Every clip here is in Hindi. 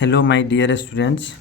Hello my dear students.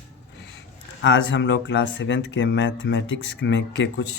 आज हम लोग क्लास 7th के मैथमेटिक्स में के कुछ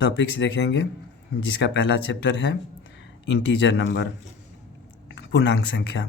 टॉपिक्स देखेंगे, जिसका पहला चैप्टर है इंटीजर नंबर, पूर्णांक संख्या,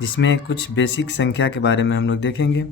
जिसमें कुछ बेसिक संख्या के बारे में हम लोग देखेंगे।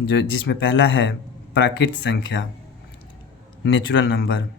जिसमें पहला है प्राकृत संख्या, नेचुरल नंबर।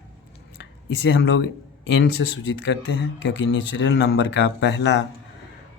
इसे हम लोग n से सूचित करते हैं, क्योंकि नेचुरल नंबर का पहला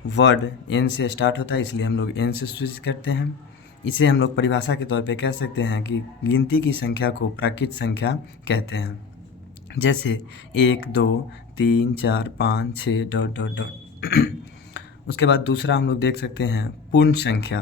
वर्ड n से स्टार्ट होता है, इसलिए हम लोग n से सूचित करते हैं। इसे हम लोग परिभाषा के तौर पे कह सकते हैं कि गिनती की संख्या को प्राकृत संख्या कहते हैं। जैसे 1, 2, 3, 4, 5, 6 डॉट डॉट डॉट। उसके बाद दूसरा हम लोग देख सकते हैं पूर्ण संख्या,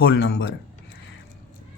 होल नंबर।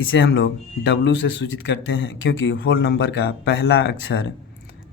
इसे हम लोग W से सूचित करते हैं, क्योंकि होल नंबर का पहला अक्षर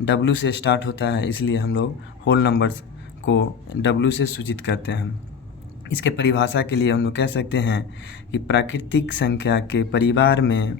W से स्टार्ट होता है, इसलिए हम लोग होल नंबर्स को W से सूचित करते हैं। इसके परिभाषा के लिए हम लोग कह सकते हैं कि प्राकृतिक संख्या के परिवार में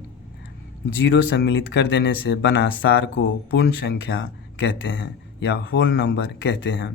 0 सम्मिलित कर देने से बना सार को पूर्ण संख्या कहते हैं या होल नंबर कहते हैं।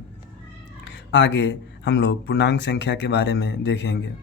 आगे हम लोग पूर्णांक संख्या के बारे में देखेंगे।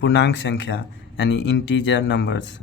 पूर्णांक संख्या यानी इंटीजर नंबर्स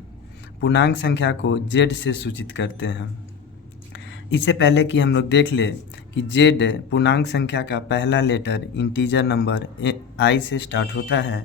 पूर्णांक संख्या को Z से सूचित करते हैं। इससे पहले कि हम लोग देख ले कि Z पूर्णांक संख्या का पहला लेटर इंटीजर नंबर I से स्टार्ट होता है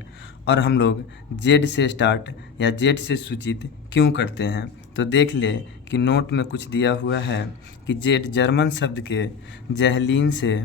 और हम लोग Z से स्टार्ट या Z से सूचित क्यों करते हैं, तो देख ले कि नोट में कुछ दिया हुआ है कि Z जर्मन शब्द के जहलीन से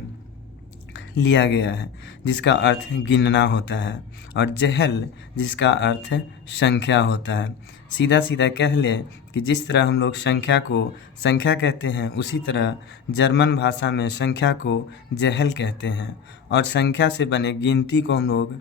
लिया गया है, जिसका अर्थ गिनना होता है, और जहल जिसका अर्थ संख्या होता है। सीधा सीधा कह ले कि जिस तरह हम लोग संख्या को संख्या कहते हैं, उसी तरह जर्मन भाषा में संख्या को जहल कहते हैं, और संख्या से बने गिनती को हम लोग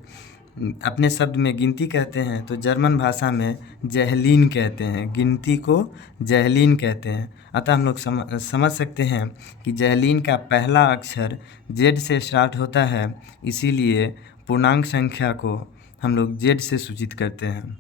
अपने शब्द में गिनती कहते हैं, तो जर्मन भाषा में जहलीन कहते हैं, गिनती को जहलीन कहते हैं। अतः हम लोग समझ सकते हैं कि जहलीन का पहला अक्षर Z से स्टार्ट होता है, इसीलिए पूर्णांक संख्या को हम लोग Z से सूचित करते हैं।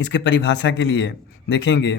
इसके परिभाषा के लिए देखेंगे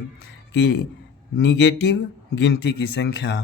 कि निगेटिव गिनती की संख्या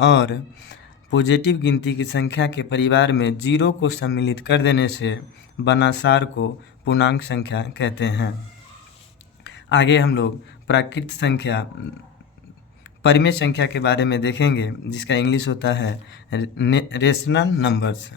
और पॉजिटिव गिनती की संख्या के परिवार में 0 को सम्मिलित कर देने से बना सार को पूर्णांक संख्या कहते हैं। आगे हम लोग प्राकृत संख्या, परिमेय संख्या के बारे में देखेंगे, जिसका इंग्लिश होता है रेशनल नंबर्स।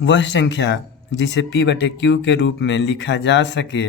वह संख्या जिसे P/Q के रूप में लिखा जा सके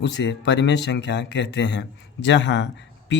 उसे परिमेय संख्या कहते हैं, जहां P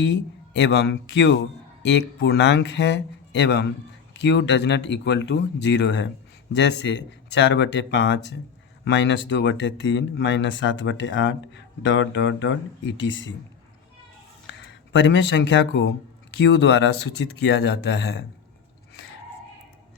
एवं Q एक पूर्णांक है एवं Q does not equal to 0 है। जैसे 4/5, -2/3, -7/8 डॉट डॉट डॉट etc। परिमेय संख्या को Q द्वारा सूचित किया जाता है।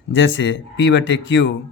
जैसे P/Q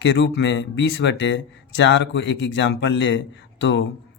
के रूप में 20/4 को एक एग्जाम्पल ले तो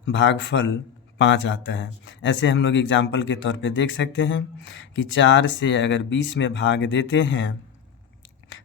भागफल 5 आता है। ऐसे हम लोग एग्जाम्पल के तौर पे देख सकते हैं कि 4 से अगर 20 में भाग देते हैं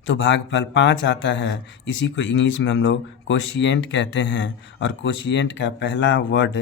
तो भागफल 5 आता है। इसी को इंग्लिश में हम लोग कोशिएंट कहते हैं, और कोशिएंट का पहला वर्ड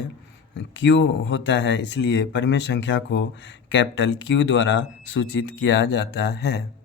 Q होता है, इसलिए परिमेय संख्या को कैपिटल Q द्वारा सूचित किया जाता है।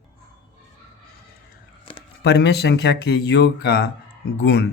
परिमेय संख्या के योग का गुण,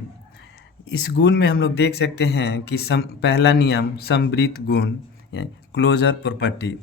इस गुण में हम लोग देख सकते हैं कि पहला नियम समवृत्त गुण, क्लोजर प्रॉपर्टी।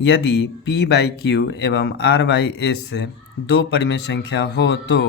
यदि P/Q एवं R/S दो परिमेय संख्या हो तो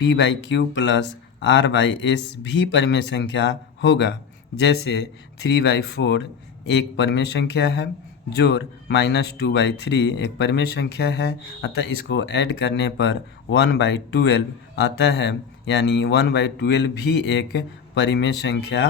P/Q प्लस R/S भी परिमेय संख्या होगा। जैसे 3/4 एक परिमेय संख्या है, जोड़ -2/3 एक परिमेय संख्या है, अतः इसको ऐड करने पर 1/12 आता है, यानी 1/12 भी एक परिमेय संख्या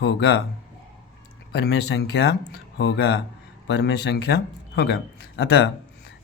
होगा। परिमेय संख्या होगा, परिमेय संख्या होगा। अतः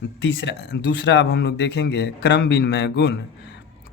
दूसरा अब हम लोग देखेंगे क्रम विनिमय गुण।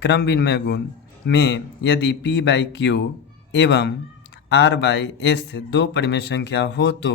क्रम विनिमय गुण में यदि P/Q एवं R/S दो परिमेय संख्या हो तो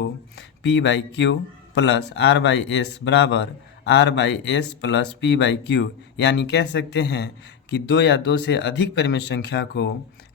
P/Q प्लस R/S बराबर R/S प्लस P/Q, यानी कह सकते हैं कि दो या दो से अधिक परिमेय संख्या को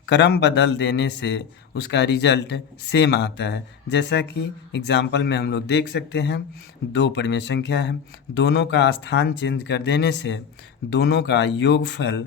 क्रम बदल देने से उसका रिजल्ट सेम आता है। जैसा कि एग्जाम्पल में हम लोग देख सकते हैं, दो परिमेय संख्या है, दोनों का स्थान चेंज कर देने से दोनों का योगफल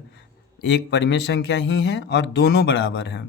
एक परिमेय संख्या ही है और दोनों बराबर हैं।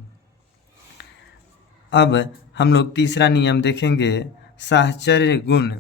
अब हम लोग तीसरा नियम देखेंगे, साहचर्य गुण,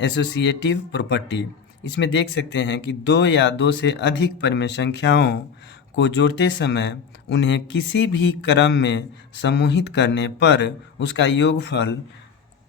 एसोसिएटिव प्रॉपर्टी। इसमें देख सकते हैं कि दो या दो से अधिक परिमेय संख्याओं को जोड़ते समय उन्हें किसी भी क्रम में समूहित करने पर उसका योगफल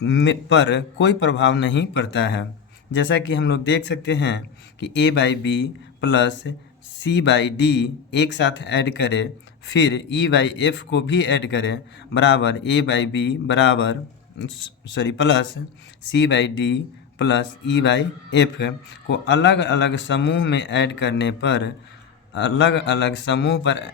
पर कोई प्रभाव नहीं पड़ता है। जैसा कि हम लोग देख सकते हैं कि a/b प्लस c/d एक साथ ऐड करें, फिर e/f को भी ऐड करें, बराबर a/b बराबर प्लस c/d प्लस e/f को अलग अलग समूह में ऐड करने पर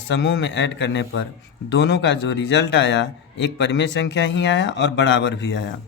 समूह में ऐड करने पर दोनों का जो रिजल्ट आया एक परिमेय संख्या ही आया और बराबर भी आया।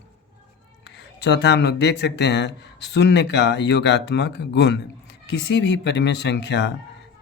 चौथा हम लोग देख सकते हैं शून्य का योगात्मक गुण, किसी भी परिमेय संख्या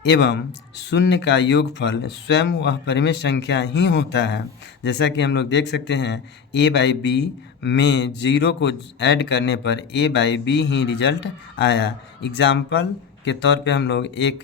एवं शून्य का योगफल स्वयं वह परिमेय संख्या ही होता है। जैसा कि हम लोग देख सकते हैं a/b में 0 को ऐड करने पर a/b ही रिजल्ट आया। एग्जाम्पल के तौर पे हम लोग एक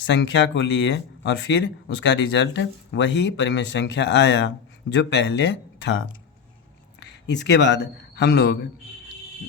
संख्या को लिए और फिर उसका रिजल्ट वही परिमेय संख्या आया जो पहले था। इसके बाद हम लोग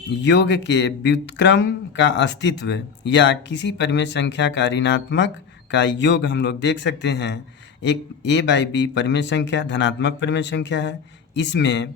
योग के व्युत्क्रम का अस्तित्व या किसी परिमेय संख्या का ऋणात्मक का योग हम लोग देख सकते हैं। एक a/b परिमेय संख्या धनात्मक परिमेय संख्या है, इसमें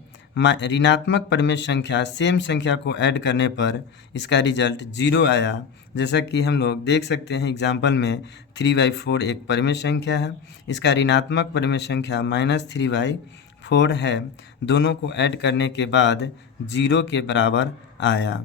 ऋणात्मक परिमेय संख्या सेम संख्या को ऐड करने पर इसका रिजल्ट 0 आया। जैसा कि हम लोग देख सकते हैं एग्जाम्पल में 3/4 एक परिमेय संख्या है, इसका ऋणात्मक परिमेय संख्या -3/4 है, दोनों को ऐड करने के बाद 0 के बराबर आया।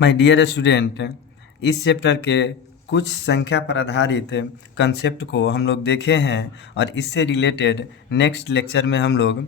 माय डियर स्टूडेंट, इस चैप्टर के कुछ संख्या पर आधारित कंसेप्ट को हम लोग देखे हैं और इससे रिलेटेड नेक्स्ट लेक्चर में हम लोग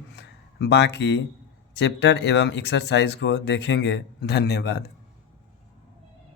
बाकी चैप्टर एवं एक्सरसाइज को देखेंगे। धन्यवाद।